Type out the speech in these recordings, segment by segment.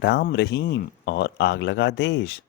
राम रहीम और आग लगा देश।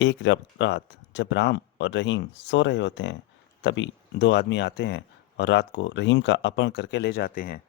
एक रात जब राम और रहीम सो रहे होते हैं, तभी दो आदमी आते हैं और रात को रहीम का अपहरण करके ले जाते हैं।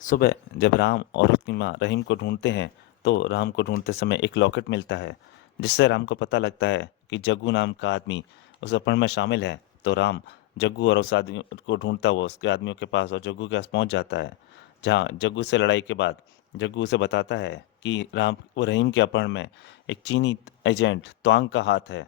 सुबह जब राम और उसकी माँ रहीम को ढूंढते हैं, तो राम को ढूंढते समय एक लॉकेट मिलता है, जिससे राम को पता लगता है कि जग्गू नाम का आदमी उस अपहरण में शामिल है। तो राम जग्गू और उस आदमी को ढूंढता हुआ उसके आदमियों के पास और जग्गू के पास पहुंच जाता है। जहां जग्गू से लड़ाई के बाद जग्गू उसे बताता है कि राम वो रहीम के अपहरण में एक चीनी एजेंट त्वांग का हाथ है।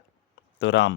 तो राम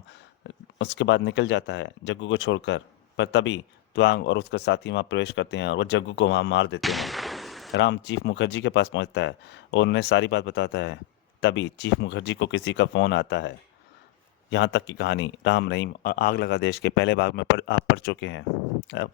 उसके बाद निकल जाता है जग्गू को छोड़कर, पर तभी त्वांग और उसका साथी वहां प्रवेश करते हैं और वो जग्गू को वहां मार देते हैं। राम चीफ मुखर्जी के पास पहुंचता है और उन्हें सारी बात बताता है। तभी चीफ मुखर्जी को किसी का फोन आता है। यहाँ तक की कहानी राम रहीम और आग लगा देश के पहले भाग में आप पढ़ चुके हैं। अब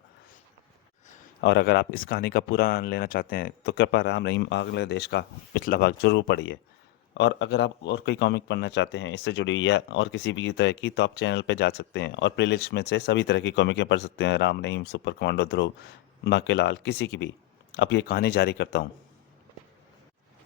और अगर आप इस कहानी का पूरा आनंद लेना चाहते हैं तो कृपया राम रहीम आग लगा देश का पिछला भाग जरूर पढ़िए। और अगर आप और कोई कॉमिक पढ़ना चाहते हैं इससे जुड़ी या और किसी भी तरह की, तो आप चैनल पे जा सकते हैं और प्लेलिस्ट में से सभी तरह की कॉमिकें पढ़ सकते हैं। राम रहीम, सुपर कमांडो, ध्रुव, बांकेलाल, किसी की भी। अब ये कहानी जारी करता हूँ।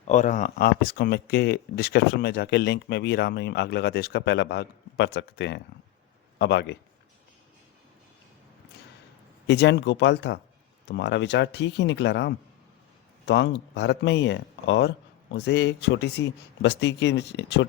और हाँ, आप इस कॉमिक के डिस्क्रिप्शन में जाके लिंक में भी राम रहीम आग लगा देश का पहला भाग पढ़ सकते हैं। अब आगे। एजेंट गोपाल था। तुम्हारा विचार ठीक ही निकला राम। त्वांग भारत में ही है और उसे एक छोटी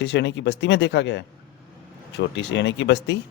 श्रेणी की बस्ती में देखा गया है। छोटी श्रेणी की बस्ती?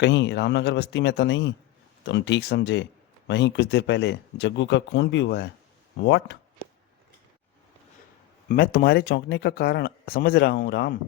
कहीं रामनगर बस्ती में तो नहीं? तुम ठीक समझे। वहीं कुछ देर पहले जग्गू का खून भी हुआ है। वॉट? मैं तुम्हारे चौंकने का कारण समझ रहा हूँ राम।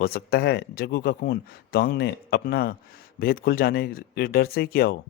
हो सकता है जग्गू का खून त्वांग ने अपना भेद खुल जाने के डर से ही किया हो।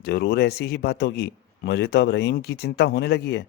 जरूर ऐसी ही बात होगी। मुझे तो अब रहीम की चिंता होने लगी है।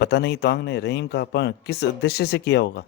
पता नहीं त्वांग ने रहीम का अपहरण किस उद्देश्य से किया होगा।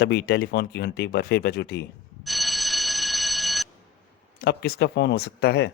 तभी टेलीफोन की घंटी एक बार फिर बज उठी। अब किसका फोन हो सकता है?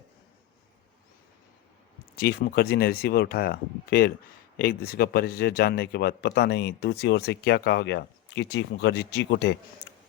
चीफ मुखर्जी ने रिसीवर उठाया। फिर एक दूसरे का परिचय जानने के बाद पता नहीं दूसरी ओर से क्या कहा गया कि चीफ मुखर्जी चीख उठे।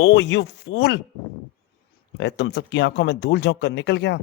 ओ यू फूल! वह तुम सबकी आंखों में धूल झोंक कर निकल गया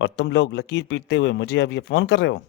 और तुम लोग लकीर पीटते हुए मुझे अब ये फोन कर रहे हो।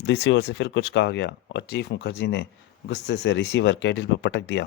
दूसरी ओर से फिर कुछ कहा गया और चीफ मुखर्जी ने गुस्से से रिसीवर कैडिल पर पटक दिया।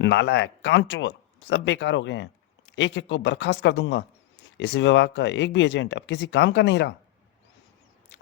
नालायक, कानचोर, सब बेकार हो गए हैं। एक एक को बर्खास्त कर दूंगा। इस विभाग का एक भी एजेंट अब किसी काम का नहीं रहा।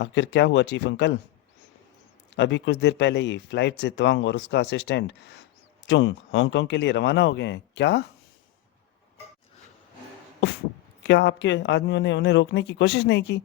आखिर क्या हुआ चीफ अंकल? अभी कुछ देर पहले ही फ्लाइट से तवांग और उसका असिस्टेंट चुंग हांगकांग के लिए रवाना हो गए हैं। क्या? उफ! क्या आपके आदमियों ने उन्हें रोकने की कोशिश नहीं की?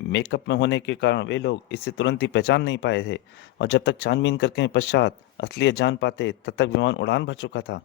मेकअप में होने के कारण वे लोग इसे तुरंत ही पहचान नहीं पाए थे और जब तक छानबीन करके पश्चात असलियत जान पाते तब तक विमान उड़ान भर चुका था।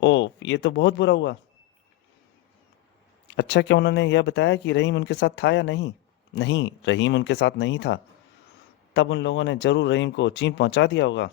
ओह, ये तो बहुत बुरा हुआ। अच्छा, क्या उन्होंने यह बताया कि रहीम उनके साथ था या नहीं? नहीं, रहीम उनके साथ नहीं था। तब उन लोगों ने जरूर रहीम को चीन पहुंचा दिया होगा।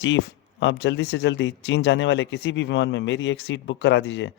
चीफ, आप जल्दी से जल्दी चीन जाने वाले किसी भी विमान में मेरी एक सीट बुक करा दीजिए।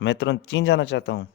मैं तुरंत चीन जाना चाहता हूँ।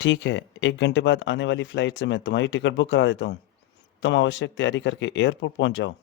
ठीक है, 1 घंटे बाद आने वाली फ्लाइट से मैं तुम्हारी टिकट बुक करा देता हूँ। तुम आवश्यक तैयारी करके एयरपोर्ट पहुंच जाओ।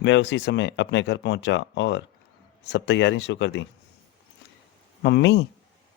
मैं उसी समय अपने घर पहुंचा और सब तैयारी शुरू कर दी। मम्मी,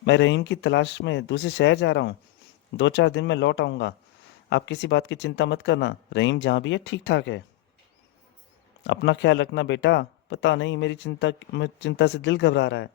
मैं रहीम की तलाश में दूसरे शहर जा रहा हूँ। 2-4 दिन में लौट आऊँगा। आप किसी बात की चिंता मत करना। रहीम जहाँ भी है ठीक ठाक है। अपना ख्याल रखना बेटा। पता नहीं मेरी चिंता से दिल घबरा रहा है।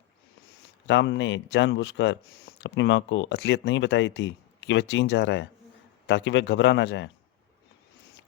राम ने जानबूझकर अपनी माँ को असलियत नहीं बताई थी कि वह चीन जा रहा है, ताकि वह घबरा ना जाए।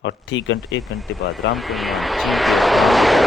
और ठीक 1 घंटे बाद राम का विमान चीन की ओर रवाना हुआ।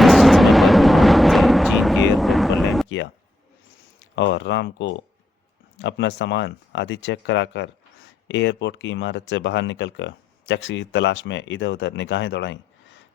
निश्चित समय पर उसे चीन के एयरपोर्ट पर लैंड किया और राम को अपना सामान आदि चेक कराकर एयरपोर्ट की इमारत से बाहर निकलकर टैक्सी की तलाश में इधर उधर निगाहें दौड़ाईं,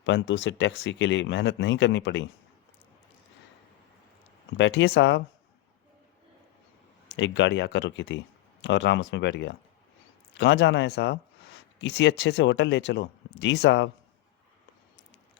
परंतु उसे टैक्सी के लिए मेहनत नहीं करनी पड़ी। बैठिए साहब। एक गाड़ी आकर रुकी थी और राम उसमें बैठ गया। कहाँ जाना है साहब? किसी अच्छे से होटल ले चलो। जी साहब।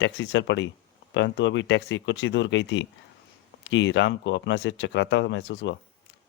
टैक्सी चल पड़ी, परंतु अभी टैक्सी कुछ ही दूर गई थी कि राम को अपना सिर चकराता हुआ महसूस हुआ।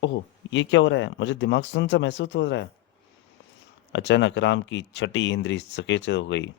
ओह, ये क्या हो रहा है? मुझे दिमाग सुन्न सा महसूस हो रहा है। अचानक राम की छठी इंद्री सचेत हो गई।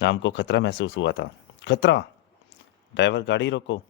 राम को खतरा महसूस हुआ था। खतरा? ड्राइवर, गाड़ी रोको।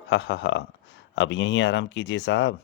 हा हा हा। अब यहीं आराम कीजिए साहब।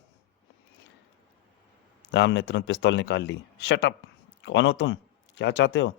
राम ने तुरंत पिस्तौल निकाल ली। Shut up! कौन हो तुम? क्या चाहते हो?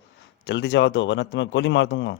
जल्दी जवाब दो वरना तुम्हें गोली मार दूंगा।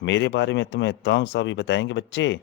मेरे बारे में तुम्हें तौंग साहब ही बताएंगे बच्चे।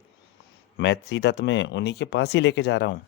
मैं सीधा तुम्हें उन्हीं के पास ही लेके जा रहा हूँ।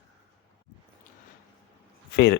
फिर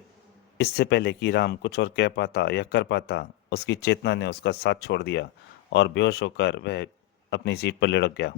इससे पहले कि राम कुछ और कह पाता या कर पाता, उसकी चेतना ने उसका साथ छोड़ दिया और बेहोश होकर वह अपनी सीट पर लुढ़क गया।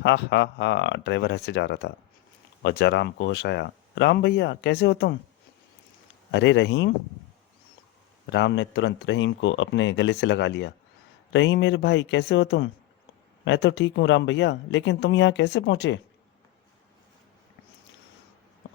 हा हा हा! ड्राइवर हंसे जा रहा था और जब राम को होश आया, राम भैया कैसे हो तुम? अरे रहीम! राम ने तुरंत रहीम को अपने गले से लगा लिया। रहीम मेरे भाई कैसे हो तुम? मैं तो ठीक हूँ राम भैया, लेकिन तुम यहाँ कैसे पहुँचे?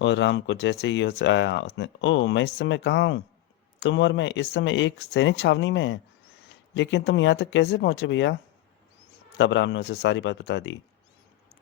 और राम को जैसे ही होश आया उसने, ओह मैं इस समय कहाँ हूँ? तुम और मैं इस समय एक सैनिक छावनी में हैं। लेकिन तुम यहाँ तक कैसे पहुँचे भैया? तब राम ने उसे सारी बात बता दी।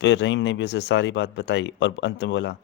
फिर रहीम ने भी उसे सारी बात बताई और अंत में बोला,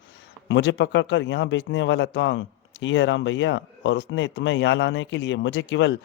मुझे पकड़कर यहाँ बेचने वाला त्वांग ही है राम भैया, और उसने तुम्हें यहाँ लाने के लिए मुझे केवल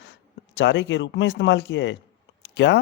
चारे के रूप में इस्तेमाल किया है। क्या?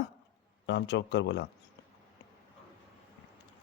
राम चौंक कर बोला।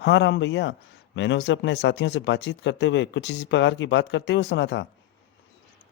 हाँ राम भैया, मैंने उसे अपने साथियों से बातचीत करते हुए कुछ इसी प्रकार की बात करते हुए सुना था।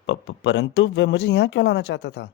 परंतु वह मुझे यहाँ क्यों लाना चाहता था,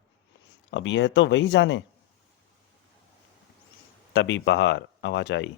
अब यह तो वही जाने। तभी बाहर आवाज आई,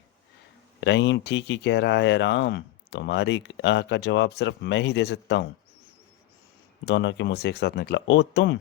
रहीम ठीक ही कह रहा है राम, तुम्हारी का जवाब सिर्फ मैं ही दे सकता हूँ। दोनों के मुंह से एक साथ निकला, ओ तुम?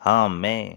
हाँ मैं।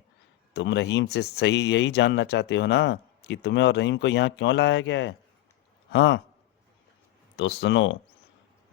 तुम रहीम से सही यही जानना चाहते हो ना, कि तुम्हें और रहीम को यहाँ क्यों लाया गया है? हाँ। तो सुनो,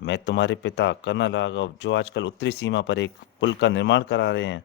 मैं तुम्हारे पिता कर्नल राघव, जो आजकल उत्तरी सीमा पर एक पुल का निर्माण करा रहे हैं,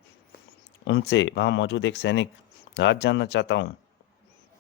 उनसे वहाँ मौजूद एक सैनिक राज जानना चाहता हूँ।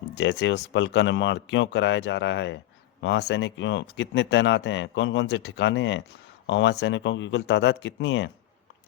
जैसे उस पल का निर्माण क्यों कराया जा रहा है, वहाँ सैनिक कितने तैनात हैं, कौन कौन से ठिकाने हैं, और वहाँ सैनिकों की कुल तादाद कितनी है।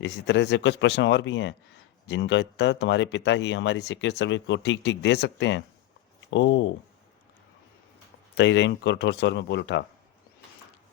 इसी तरह से कुछ प्रश्न और भी हैं, जिनका उत्तर तुम्हारे पिता ही हमारी सीक्रेट सर्विस को ठीक ठीक दे सकते हैं। ओह! तई रहीम कठोर स्वर में बोल उठा,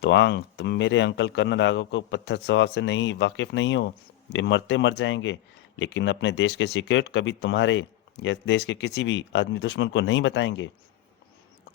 त्वांग तुम मेरे अंकल कर्नल राघव को पत्थर स्वभाव से नहीं वाकिफ नहीं हो। वे मरते मर जाएंगे, लेकिन अपने देश के सीक्रेट कभी तुम्हारे या देश के किसी भी आदमी दुश्मन को नहीं बताएंगे।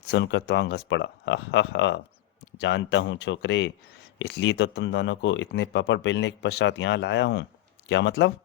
सुनकर त्वांग हंस पड़ा, हा हा हा! जानता हूँ छोकरे, इसलिए तो तुम दोनों को इतने पापड़ बेलने के पश्चात यहाँ लाया हूँ। क्या मतलब?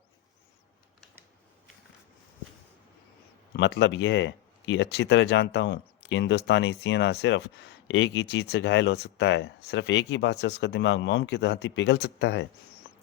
मतलब यह है कि अच्छी तरह जानता हूँ कि हिंदुस्तानी सेना सिर्फ एक ही चीज़ से घायल हो सकता है, सिर्फ एक ही बात से उसका दिमाग मोम की भांति पिघल सकता है,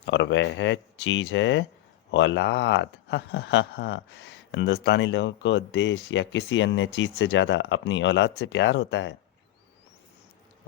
और वह है चीज़ है औलाद। हा हा हा हा! हिंदुस्तानी लोगों को देश या किसी अन्य चीज़ से ज़्यादा अपनी औलाद से प्यार होता है,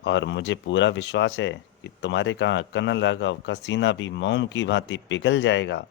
और मुझे पूरा विश्वास है कि तुम्हारे कहाँ कर्नल राघव का सीना भी मोम की भांति पिघल जाएगा,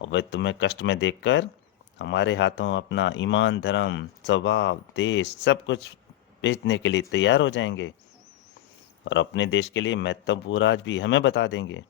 और वह तुम्हें कष्ट में देखकर हमारे हाथों अपना ईमान, धर्म, स्वभाव, देश सब कुछ बेचने के लिए तैयार हो जाएंगे, और अपने देश के लिए महत्वपूर्ण राज भी हमें बता देंगे।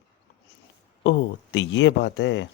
ओह तो ये बात है।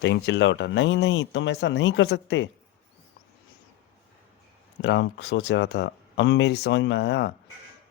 रहीम चिल्ला उठा, नहीं नहीं तुम ऐसा नहीं कर सकते। राम सोच रहा था, अब मेरी समझ में आया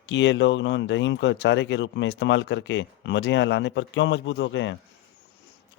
कि ये लोग रहीम को चारे के रूप में इस्तेमाल करके मुझे यहाँ लाने पर क्यों मजबूर हो गए हैं।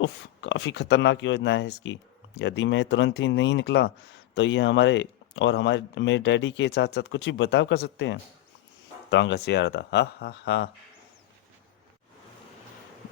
उफ, काफ़ी खतरनाक योजना है इसकी। यदि मैं तुरंत ही नहीं निकला तो ये हमारे और हमारे मेरे डैडी के साथ साथ कुछ भी बर्ताव कर सकते हैं। तांग हंसी आ रहा था, हा हा हा!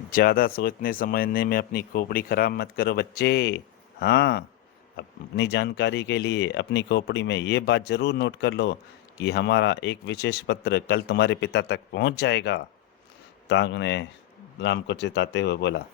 ज़्यादा सोचने समझने में अपनी खोपड़ी खराब मत करो बच्चे। हाँ, अपनी जानकारी के लिए अपनी खोपड़ी में ये बात ज़रूर नोट कर लो कि हमारा एक विशेष पत्र कल तुम्हारे पिता तक पहुंच जाएगा। तांग ने राम को चेताते हुए बोला,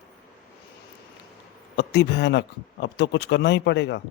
अति भयानक, अब तो कुछ करना ही पड़ेगा।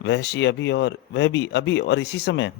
वहशी अभी, और वह भी अभी और इसी समय।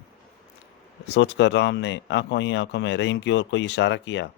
सोचकर राम ने आंखों ही आंखों में रहीम की ओर कोई इशारा किया,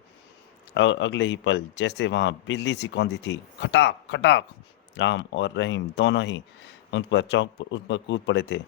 और अगले ही पल जैसे वहां बिजली सी कौंधी थी, खटाक खटाक, राम और रहीम दोनों ही उन पर कूद पड़े थे।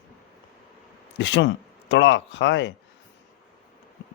डिशुम! तड़ाक! हाय!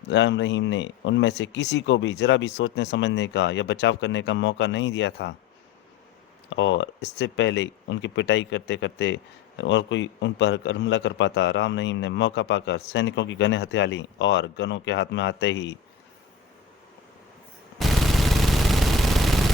राम रहीम ने उनमें से किसी को भी जरा भी सोचने समझने का या बचाव करने का मौका नहीं दिया था, और इससे पहले उनकी पिटाई करते करते और कोई उन पर हमला कर पाता, राम रहीम ने मौका पाकर सैनिकों की गनें हथिया लीं, और गनों के हाथ में आते ही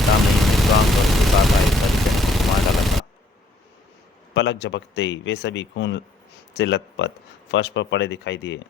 राम रहीम ने काम पर उसके साथ आए सारी सैनिकों को मार डाला था। पलक झपकते ही वे सभी खून से लथपथ फर्श पर पड़े दिखाई दिए।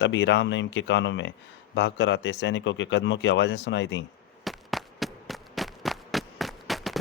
तभी राम रहीम के कानों में भागकर आते सैनिकों के कदमों की आवाज़ें सुनाई दीं।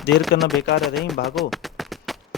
देर करना बेकार है रहीम, भागो।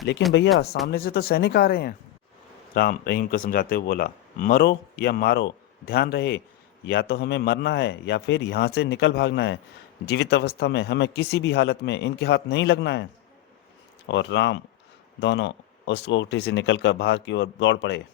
लेकिन भैया सामने से तो सैनिक आ रहे हैं। राम रहीम को समझाते हुए बोला, मरो या मारो, ध्यान रहे, या तो हमें मरना है या फिर यहाँ से निकल भागना है। जीवित अवस्था में हमें किसी भी हालत में इनके हाथ नहीं लगना है। और राम दोनों उस कोठरी से निकलकर बाहर की ओर दौड़ पड़े।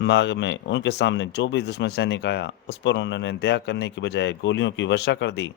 मार्ग में उनके सामने जो भी दुश्मन सैनिक आया उस पर उन्होंने दया करने की बजाय गोलियों की वर्षा कर दी।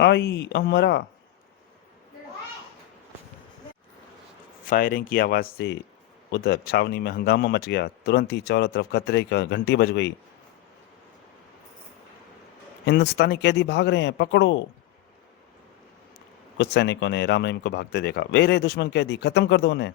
आई अमरा! फायरिंग की आवाज़ से उधर छावनी में हंगामा मच गया। तुरंत ही चारों तरफ खतरे का घंटी बज गई। हिंदुस्तानी कैदी भाग रहे हैं, पकड़ो! कुछ सैनिकों ने राम रहीम को भागते देखा। वे रहे दुश्मन कैदी, खत्म कर दो उन्हें!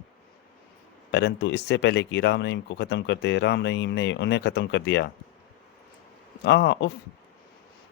परंतु इससे पहले कि राम रहीम को खत्म करते, राम रहीम ने उन्हें खत्म कर दिया। उफ!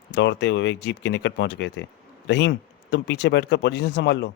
दौड़ते हुए वे एक जीप के निकट पहुंच गए थे। रहीम, तुम पीछे बैठकर पोजीशन संभाल लो,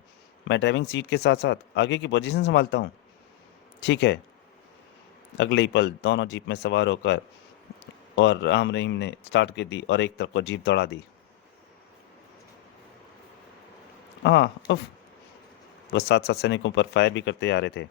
मैं ड्राइविंग सीट के साथ साथ आगे की पोजीशन संभालता हूँ। ठीक है। अगले ही पल दोनों जीप में सवार होकर और राम रहीम ने स्टार्ट कर दी और एक तरफ को जीप दौड़ा दी। उफ! वो साथ साथ सैनिकों पर फायर भी करते जा रहे थे।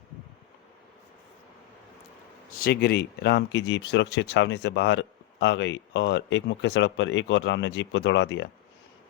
शीघ्र ही राम की जीप सुरक्षित छावनी से बाहर आ गई और एक मुख्य सड़क पर एक और राम ने जीप को दौड़ा दिया।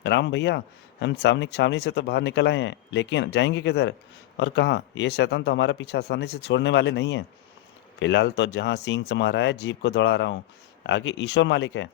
राम भैया, हम सामने छावनी से तो बाहर निकल आए हैं, लेकिन जाएंगे किधर और कहाँ? ये शैतान तो हमारा पीछा आसानी से छोड़ने वाले नहीं हैं। फिलहाल तो जहाँ सींग समा रहा है जीप को दौड़ा रहा हूँ, आगे ईश्वर मालिक है।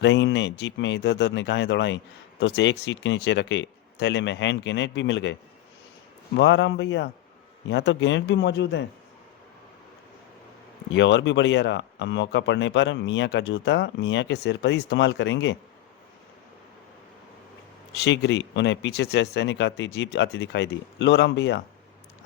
रहीम ने जीप में इधर उधर निगाहें दौड़ाई तो उसे एक सीट के नीचे रखे थैले में हैंड ग्रेनेड भी मिल गए। वाह राम भैया, यहाँ तो ग्रेनेड भी मौजूद हैं। ये और भी बढ़िया रहा। अब मौका पड़ने पर मियाँ का जूता मियाँ के सिर पर ही इस्तेमाल करेंगे। शीघ्र ही उन्हें पीछे से सैनिक आती जीप आती दिखाई दी। लो राम भैया,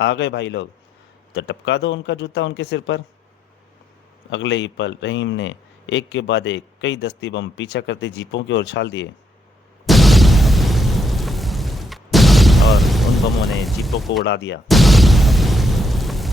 आ गए भाई लोग, तो टपका दो उनका जूता उनके सिर पर। अगले ही पल रहीम ने एक के बाद एक कई दस्ती बम पीछा करते जीपों की ओर उछाल दिए और उन बमों ने जीपों को उड़ा दिया।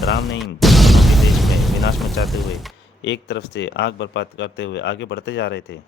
राम रहीम दुश्मनों के देश में विनाश मचाते हुए एक तरफ से आग बर्बाद करते हुए आगे बढ़ते जा रहे थे।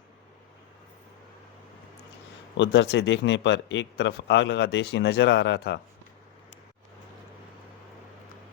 उधर से देखने पर एक तरफ आग लगा देश ही नजर आ रहा था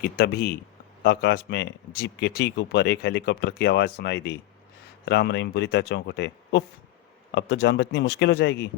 कि तभी आकाश में जीप के ठीक ऊपर एक हेलीकॉप्टर की आवाज़ सुनाई दी। राम रहीम बुरी तरह चौंक उठे। उफ! अब तो जान बचनी मुश्किल हो जाएगी।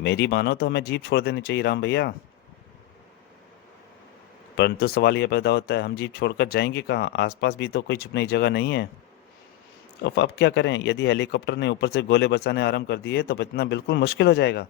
मेरी मानो तो हमें जीप छोड़ देनी चाहिए राम भैया। परंतु सवाल यह पैदा होता है, हम जीप छोड़कर जाएंगे कहाँ? आसपास भी तो कोई छुपने की जगह नहीं है। अब क्या करें? यदि हेलीकॉप्टर ने ऊपर से गोले बरसाने आरंभ कर दिए तो बचना बिल्कुल मुश्किल हो जाएगा।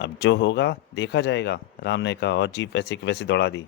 अब जो होगा देखा जाएगा, राम ने कहा और जीप वैसे की वैसे दौड़ा दी।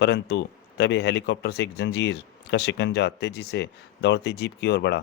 परंतु तभी हेलीकॉप्टर से एक जंजीर का शिकंजा तेजी से दौड़ती जीप की ओर बढ़ा।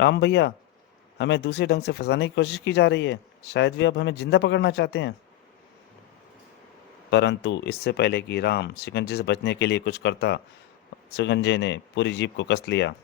राम भैया, हमें दूसरे ढंग से फंसाने की कोशिश की जा रही है। शायद वे अब हमें जिंदा पकड़ना चाहते हैं। परंतु इससे पहले कि राम शिकंजे से बचने के लिए कुछ करता, शिकंजे ने पूरी जीप को कस लिया।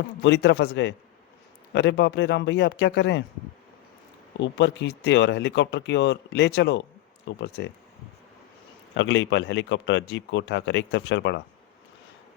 बुरी तरह फंस गए। अरे बाप रे राम भैया, अब क्या करें? ऊपर खींचते और हेलीकॉप्टर की ओर ले चलो। ऊपर से अगले ही पल हेलीकॉप्टर जीप को उठाकर एक तरफ चल पड़ा।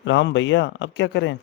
राम भैया, अब क्या करें?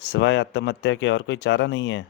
सिवाय आत्महत्या के और कोई चारा नहीं है।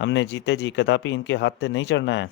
हमने जीते जी कदापि इनके हाथ से नहीं चढ़ना है।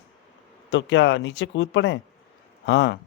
तो क्या नीचे कूद पड़े? हाँ।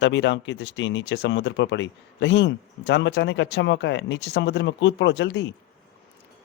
तभी राम की दृष्टि नीचे समुद्र पर पड़ी। रहीम, जान बचाने का अच्छा मौका है, नीचे समुद्र में कूद पड़ो जल्दी।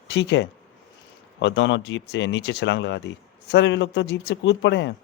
ठीक है। और दोनों जीप से नीचे छलांग लगा दी। सर, वे लोग तो जीप से कूद पड़े हैं।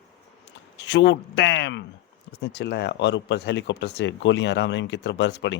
Shoot dam! उसने चिल्लाया और ऊपर से हेलीकॉप्टर से गोलियां राम रहीम की तरफ बरस पड़ी।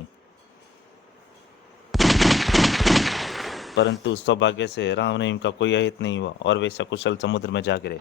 परंतु सौभाग्य से राम रहीम का कोई अहित नहीं हुआ और वे सकुशल समुद्र में जा गिरे।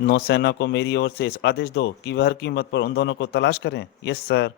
नौसेना को मेरी ओर से इस आदेश दो कि वह हर कीमत पर उन दोनों को तलाश करें। Yes sir.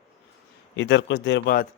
इधर कुछ देर बाद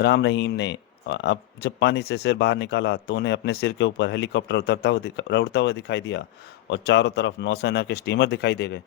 राम रहीम ने अब जब पानी से सिर बाहर निकाला तो उन्हें अपने सिर के ऊपर हेलीकॉप्टर उड़ता हुआ दिखाई दिया और चारों तरफ नौसेना के स्टीमर दिखाई दे गए।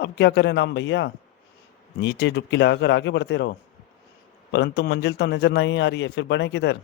अब क्या करें राम भैया? नीचे डुबकी लगाकर आगे बढ़ते रहो। परंतु मंजिल तो नजर नहीं आ रही है, फिर बढ़े किधर?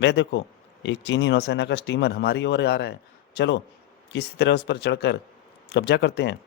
वह देखो, एक चीनी नौसेना का स्टीमर हमारी ओर आ रहा है। चलो किसी तरह उस पर चढ़कर कब्जा करते हैं।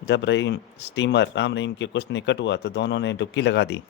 जब रहीम स्टीमर राम रहीम के कुछ निकट हुआ तो दोनों ने डुबकी लगा दी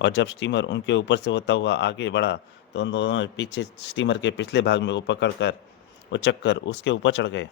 और जब स्टीमर उनके ऊपर से होता हुआ आगे बढ़ा तो उन दोनों ने पीछे स्टीमर के पिछले भाग में को पकड़कर उचककर उसके ऊपर चढ़ गए।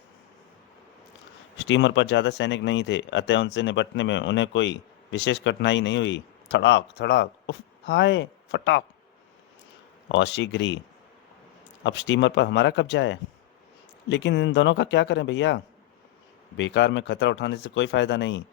स्टीमर पर ज़्यादा सैनिक नहीं थे, अतः उनसे निपटने में उन्हें कोई विशेष कठिनाई नहीं हुई। धड़ाक धड़ाक, उफ, हाय, फटाक। और शीघ्र ही अब स्टीमर पर हमारा कब्जा है। लेकिन इन दोनों का क्या करें भैया? बेकार में खतरा उठाने से कोई फायदा नहीं।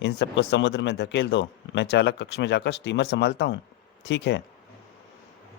इन सबको समुद्र में धकेल दो, मैं चालक कक्ष में जाकर स्टीमर संभालता हूँ। ठीक है।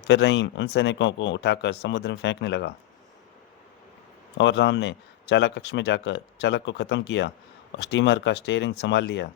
फिर रहीम उन सैनिकों को उठाकर समुद्र में फेंकने लगा और राम ने चालक कक्ष में जाकर चालक को ख़त्म किया और स्टीमर का स्टीयरिंग संभाल लिया।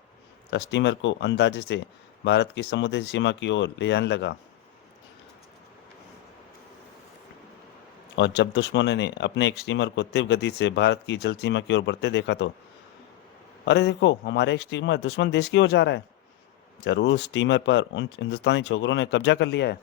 तो स्टीमर को अंदाजे से भारत की समुद्री सीमा की ओर ले जाने लगा। और जब दुश्मनों ने अपने एक स्टीमर को तीव्र गति से भारत की जल सीमा की ओर बढ़ते देखा तो, अरे देखो, हमारे एक स्टीमर दुश्मन देश की ओर जा रहा है। जरूर उस स्टीमर पर उन हिंदुस्तानी छोकरों ने कब्जा कर लिया है।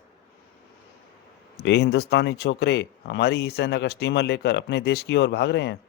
वे हिंदुस्तानी छोकरे हमारी ही सेना का स्टीमर लेकर अपने देश की ओर भाग रहे हैं।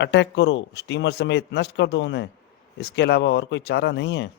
अटैक करो, स्टीमर समेत नष्ट कर दो उन्हें, इसके अलावा और कोई चारा नहीं है।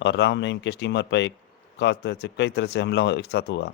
और राम रहीम के स्टीमर पर एक खास तरह से कई तरह से हमला एक साथ हुआ।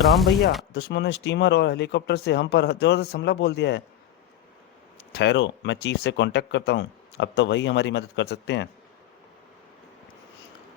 राम भैया, दुश्मन ने स्टीमर और हेलीकॉप्टर से हम पर जबरदस्त हमला बोल दिया है। ठहरो, मैं चीफ से कांटेक्ट करता हूँ, अब तो वही हमारी मदद कर सकते हैं।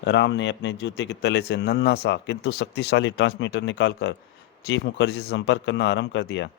राम ने अपने जूते के तले से नन्हा सा किंतु शक्तिशाली ट्रांसमीटर निकालकर चीफ मुखर्जी से संपर्क करना आरंभ कर दिया।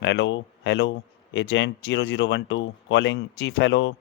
Hello hello, agent 0012 calling chief, hello.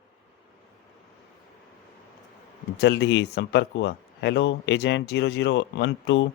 जल्दी ही संपर्क हुआ। हेलो एजेंट 0012,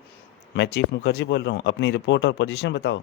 मैं चीफ मुखर्जी बोल रहा हूँ, अपनी रिपोर्ट और पोजीशन बताओ।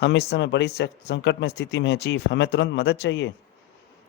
हम इस समय बड़ी संकट में स्थिति में हैं चीफ, हमें तुरंत मदद चाहिए।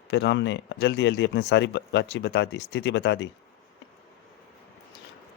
फिर राम ने जल्दी जल्दी अपनी सारी बातचीत बता दी, स्थिति बता दी।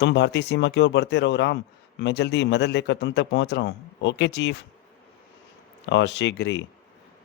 तुम भारतीय सीमा की ओर बढ़ते रहो राम, मैं जल्दी मदद लेकर तुम तक पहुंच रहा हूँ। Okay chief. और शीघ्र ही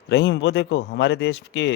रहीम, वो देखो, हमारे देश के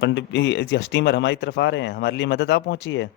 पंडित स्टीमर हमारी तरफ आ रहे हैं, हमारे लिए मदद आ पहुंची है।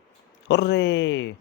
हुर्रे!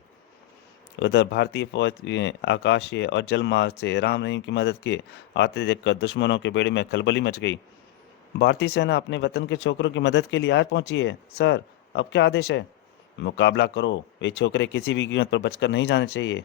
उधर भारतीय फौज के आकाशीय और जल मार्ग से राम रहीम की मदद के आते देखकर दुश्मनों के बेड़े में खलबली मच गई। भारतीय सेना अपने वतन के छोकरों की मदद के लिए आज पहुंची है। सर, अब क्या आदेश है? मुकाबला करो, वे छोकरे किसी भी कीमत पर बचकर नहीं जाने चाहिए।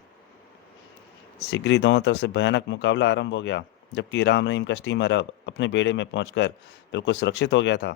शीघ्र ही दोनों तरफ से भयानक मुकाबला आरंभ हो गया, जबकि राम रहीम का स्टीमर अब अपने बेड़े में पहुंचकर बिल्कुल सुरक्षित हो गया था।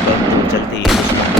परंतु जल्दी ही दुश्मन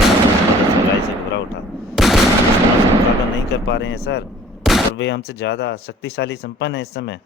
गहराई से घबरा उठा। दुश्मन मुकाबला नहीं कर पा रहे हैं सर, और वे हमसे ज़्यादा शक्तिशाली संपन्न है इस समय।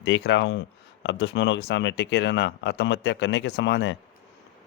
देख रहा हूँ, अब दुश्मनों के सामने टिके रहना आत्महत्या करने के समान है।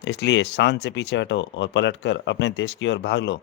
इसलिए शान से पीछे हटो और पलटकर अपने देश की ओर भाग लो।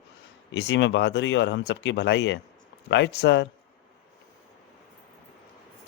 इसी में बहादुरी और हम सबकी भलाई है। Right sir.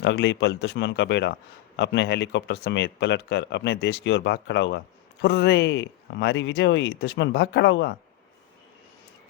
अगले ही पल दुश्मन का बेड़ा अपने हेलीकॉप्टर समेत पलटकर अपने देश की ओर भाग खड़ा हुआ। हुर्रे! हमारी विजय हुई, दुश्मन भाग खड़ा हुआ।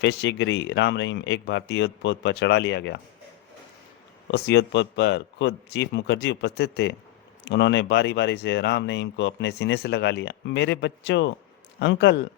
फिर शीघ्र ही राम रहीम एक भारतीय युद्धपोत पर चढ़ा लिया गया। उस युद्धपोत पर खुद चीफ मुखर्जी उपस्थित थे। उन्होंने बारी बारी से राम रहीम को अपने सीने से लगा लिया। मेरे बच्चों, अंकल,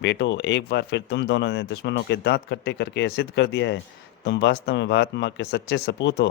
बेटो, एक बार फिर तुम दोनों ने दुश्मनों के दांत खट्टे करके सिद्ध कर दिया है, तुम वास्तव में भारत माँ के सच्चे सपूत हो।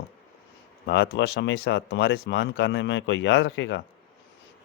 भारतवर्ष हमेशा तुम्हारे इस महान कारनामे को याद रखेगा।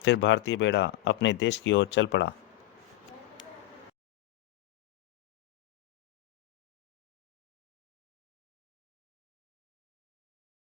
फिर भारतीय बेड़ा अपने देश की ओर चल पड़ा।